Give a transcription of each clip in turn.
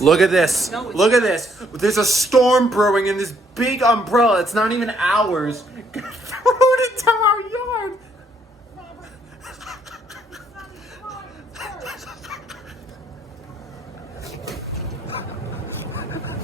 Look at this. No, it's Look at this. There's a storm brewing in this big umbrella. It's not even ours. Throw it into our yard.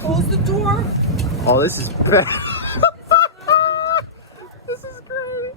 Close the door. Oh, this is bad. This is great.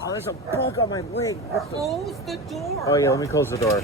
Oh, there's a bug on my leg. Close the door. Oh yeah, let me close the door.